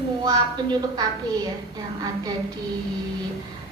semua penyuluh KB ya yang ada di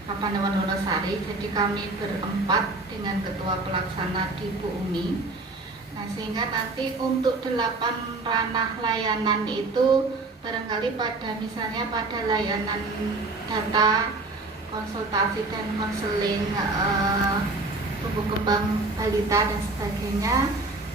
Kapanewon Wonosari. Jadi kami berempat dengan ketua pelaksana di Bu Umi. Nah, sehingga nanti untuk 8 ranah layanan itu barangkali misalnya pada layanan data, konsultasi dan konseling tumbuh kembang balita dan sebagainya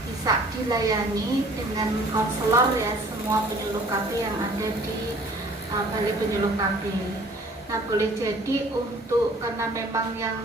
bisa dilayani dengan konselor ya, semua penyuluh KB yang ada di Balai Penyuluh KB. Nah, boleh jadi karena memang yang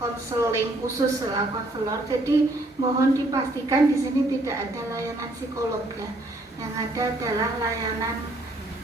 konseling khusus lah konselor, jadi mohon dipastikan di sini tidak ada layanan psikolog ya, yang ada adalah layanan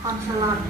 konselor.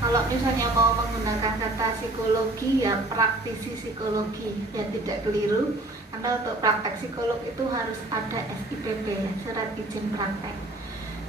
Kalau misalnya mau menggunakan kata psikologi ya praktisi psikologi ya, tidak keliru, karena untuk praktek psikolog itu harus ada SIPP ya, surat izin praktek,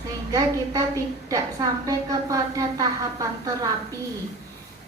sehingga kita tidak sampai kepada tahapan terapi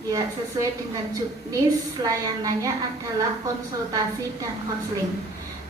ya. Sesuai dengan juknis layanannya adalah konsultasi dan konseling.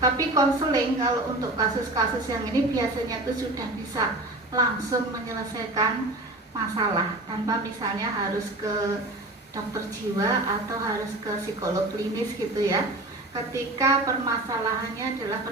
Tapi konseling kalau untuk kasus-kasus yang ini biasanya itu sudah bisa langsung menyelesaikan masalah tanpa misalnya harus ke dokter jiwa atau harus ke psikolog klinis gitu ya, ketika permasalahannya adalah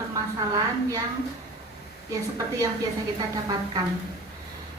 permasalahan yang ya seperti yang biasa kita dapatkan.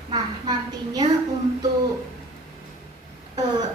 Nah, nantinya untuk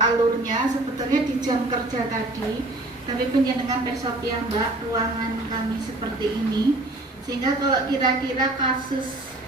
alurnya sebetulnya di jam kerja tadi, tapi penjenengan persopi ya Mbak, ruangan kami seperti ini, sehingga kalau kira-kira kasus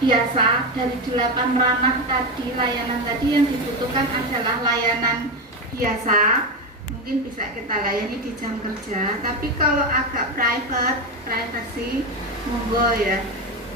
biasa dari 8 ranah tadi, layanan tadi yang dibutuhkan adalah layanan biasa, mungkin bisa kita layani di jam kerja. Tapi kalau agak privacy, monggo ya,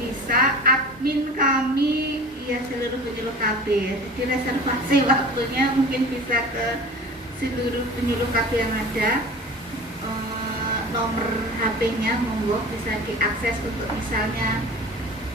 bisa admin kami ya seluruh penyuluh KB ya. Jadi reservasi waktunya mungkin bisa ke seluruh penyuluh KB yang ada, nomor HP-nya monggo bisa diakses untuk misalnya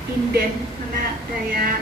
inden, karena daya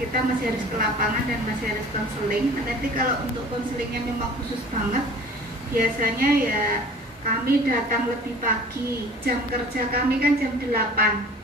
kita masih harus ke lapangan dan masih harus konseling. Nah, nanti kalau untuk konselingnya memang khusus banget, biasanya ya kami datang lebih pagi. Jam kerja kami kan jam 8.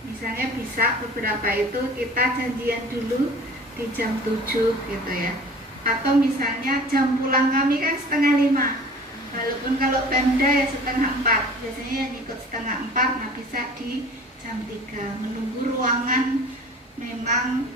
Misalnya bisa beberapa itu kita janjian dulu di jam 7 gitu ya. Atau misalnya jam pulang kami kan setengah 5. Walaupun kalau Pemda ya setengah 4. Biasanya yang ikut setengah 4, nah bisa di jam 3, menunggu ruangan memang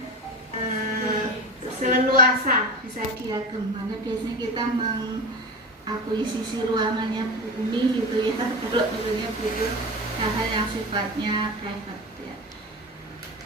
seleluasa bisa diagem, karena biasanya kita mengakuisisi ruangannya Bu Umi gitu ya, kalau misalnya butuh hal yang sifatnya private ya.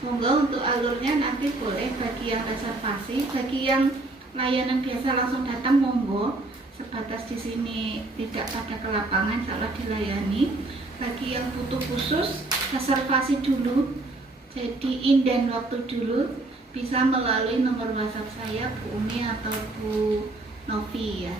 Monggo untuk alurnya nanti boleh bagi yang reservasi, bagi yang layanan biasa langsung datang monggo, sebatas di sini tidak pada ke lapangan kalau dilayani. Bagi yang butuh khusus reservasi dulu, jadi inden waktu dulu, bisa melalui nomor WhatsApp saya Bu Umi atau Bu Novi ya,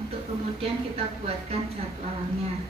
untuk kemudian kita buatkan jadwalnya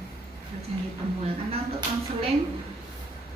janji temu. Karena untuk konseling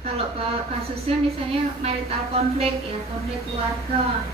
kalau kasusnya misalnya marital konflik ya, konflik keluarga,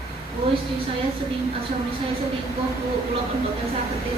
istri saya suami saya selingkuh Bu, kula untuk sakit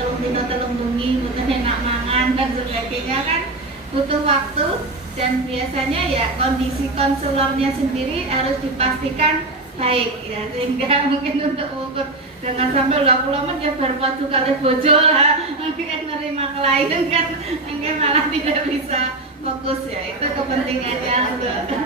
telung bengi mboten enak mangan dan sebagainya kan butuh waktu, dan biasanya ya kondisi konselornya sendiri harus dipastikan baik ya, sehingga mungkin untuk ukur jangan sampai ulah ya berpadu kali bojo lah mungkin menerima klien kan mungkin malah tidak bisa fokus ya. Itu kepentingannya untuk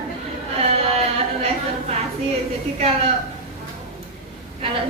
reservasi. Jadi kalau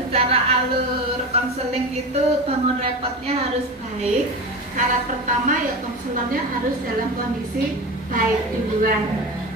secara alur konseling itu bangun repotnya harus baik. Syarat pertama ya konselornya harus dalam kondisi baik duluan.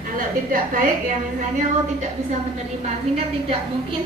Kalau tidak baik ya misalnya tidak bisa menerima, sehingga tidak mungkin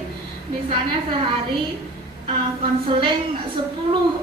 misalnya sehari konseling 10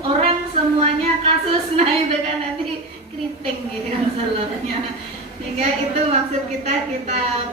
orang semuanya kasus, nah itu kan nanti keriting gitu konselornya. Sehingga itu maksud kita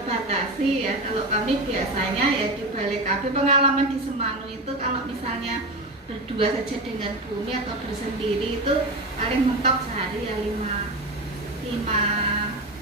batasi ya. Kalau kami biasanya ya di Balai KB, pengalaman di Semanu itu kalau misalnya berdua saja dengan Bumi atau bersendiri itu paling mentok sehari ya 5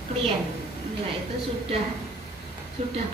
klien ya, itu sudah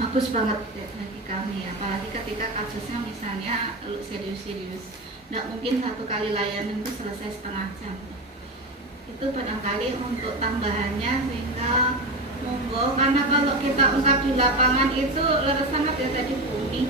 bagus banget ya, bagi kami, apalagi ketika kasusnya misalnya serius, nggak mungkin satu kali layanan itu selesai setengah jam. Itu barangkali untuk tambahannya, sehingga monggo, karena kalau kita ungkap di lapangan itu sangat ya tadi Bu Umi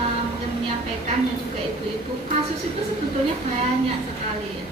mungkin menyampaikan dan juga ibu-ibu, kasus itu sebetulnya banyak sekali ya.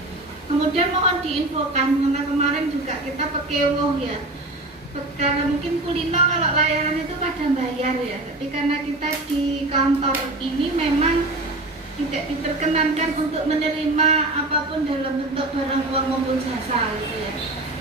Kemudian mohon diinfokan, karena kemarin juga kita pekewoh ya, karena mungkin kulino kalau layanan itu kadang bayar ya, tapi karena kita di kantor ini memang tidak diperkenankan untuk menerima apapun dalam bentuk barang uang maupun jasa gitu ya.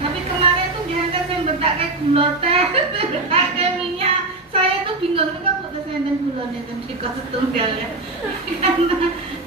Tapi kemarin tuh diangkat yang bentak kayak gula teh, bentak kayak minyak. Saya tuh bingung tuh kok kesehatan gula itu di kos tunggal ya.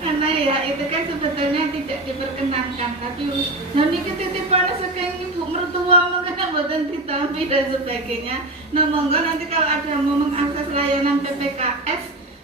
karena ya itu kan sebetulnya tidak diperkenankan. Tapi nah ini titipan saking ibu mertua makanya buatan ditampi dan sebagainya. Nah monggo nanti kalau ada mau mengakses layanan PPKS,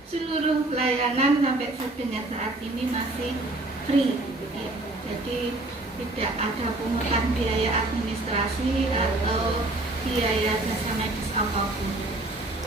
seluruh layanan sampai dengan saat ini masih free ya. Jadi tidak ada pungutan biaya administrasi atau biaya jasa medis apapun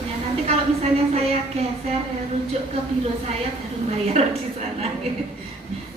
ya. Nanti kalau misalnya saya geser rujuk ke biro saya baru bayar di sana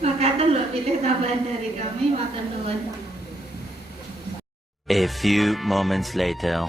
maka kan lo pilih tambahan dari kami, makan nuwun. A few moments later.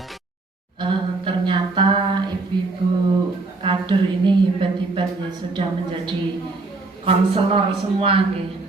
Ternyata ibu-ibu kader ini hebat-hebat ya, sudah menjadi konselor semua gitu.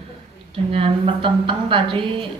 Dengan metenteng tadi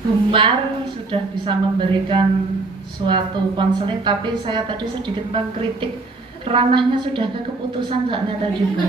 Bu Mar sudah bisa memberikan suatu konseling, tapi saya tadi sedikit mengkritik ranahnya sudah ke keputusan saatnya tadi Bu.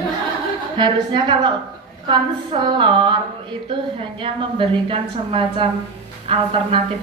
Harusnya kalau konselor itu hanya memberikan semacam alternatif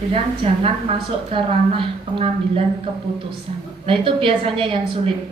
pilihan, jangan masuk ke ranah pengambilan keputusan. Nah itu biasanya yang sulit.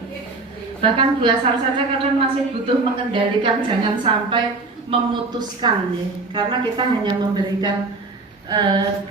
Bahkan Bu Asar saja kadang masih butuh mengendalikan, jangan sampai memutuskan ya. Karena kita hanya memberikan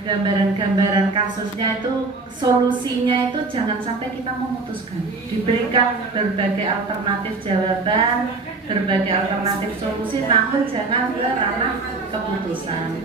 gambaran-gambaran kasusnya, itu solusinya itu jangan sampai kita memutuskan. Diberikan berbagai alternatif jawaban, berbagai alternatif solusi, namun jangan ke ranah keputusan.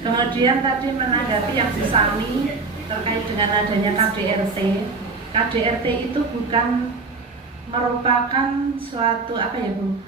Kemudian tadi menanggapi yang Bu Sami terkait dengan adanya KDRT. KDRT itu bukan merupakan suatu apa ya Bu?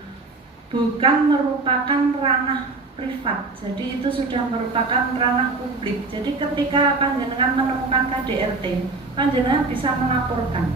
Bukan merupakan ranah privat. Jadi itu sudah merupakan ranah publik. Jadi ketika panjenengan menemukan KDRT, panjenengan bisa melaporkan.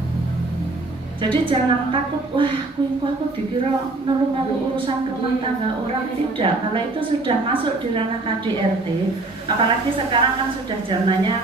Jadi jangan takut, wah aku dikira melu-melu urusan rumah tangga orang. Tidak, kalau itu sudah masuk di ranah KDRT, apalagi sekarang kan sudah zamannya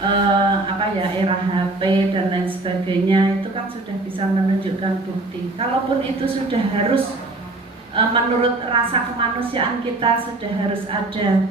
era HP dan lain sebagainya, itu kan sudah bisa menunjukkan bukti. Kalaupun itu sudah harus menurut rasa kemanusiaan kita sudah harus ada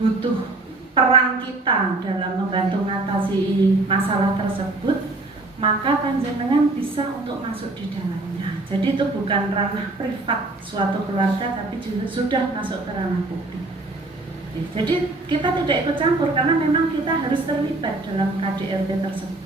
butuh peran kita dalam membantu mengatasi masalah tersebut, maka panjenengan bisa untuk masuk di dalamnya. Jadi itu bukan ranah privat suatu keluarga, tapi juga sudah masuk ke ranah publik. Jadi kita tidak ikut campur karena memang kita harus terlibat dalam KDRT tersebut.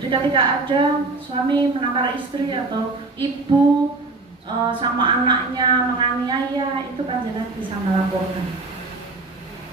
Jadi ketika ada suami menampar istri atau ibu sama anaknya menganiaya, itu panjenengan bisa melaporkan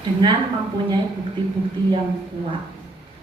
dengan mempunyai bukti-bukti yang kuat.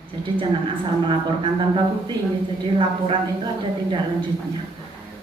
Jadi jangan asal melaporkan tanpa bukti. Jadi laporan itu ada tindak lanjutnya.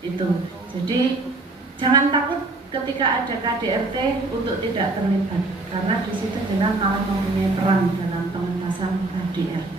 Itu. Jadi jangan takut ketika ada KDRT untuk tidak terlibat, karena di situ kita malah mempunyai peran dalam pengentasan KDRT.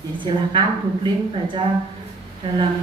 Ya, silahkan googling, baca dalam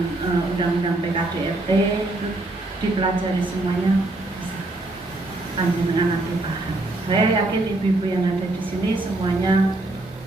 undang-undang PKDRT, itu dipelajari semuanya, bisa panjenengan nanti paham. Saya yakin ibu-ibu yang ada di sini semuanya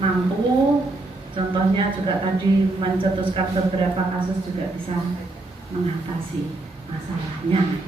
mampu. Contohnya juga tadi mencetuskan beberapa kasus juga bisa mengatasi masalahnya.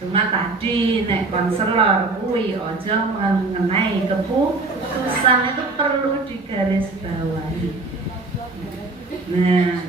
Cuma tadi nek konselor kuwi ojo mengenai keputusan itu perlu digarisbawahi. Nah,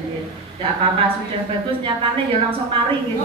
tidak apa-apa sudah bagus nyatanya ya langsung mari gitu.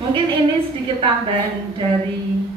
Mungkin ini sedikit tambahan dari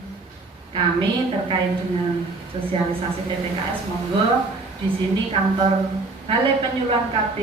kami terkait dengan sosialisasi PPKS. Monggo di sini kantor Balai Penyuluhan KB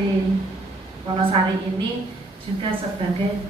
Wonosari ini juga sebagai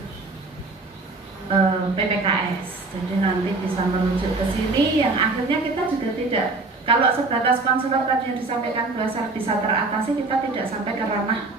PPKS. Jadi nanti bisa merujuk ke sini, yang akhirnya kita juga tidak, kalau sebatas konselor tadi yang disampaikan Bu Asar bisa teratasi, kita tidak sampai ke ranah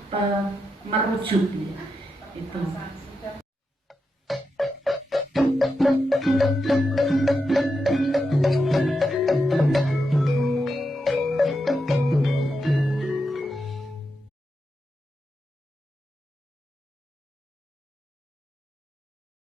merujuk. Itu. Bu.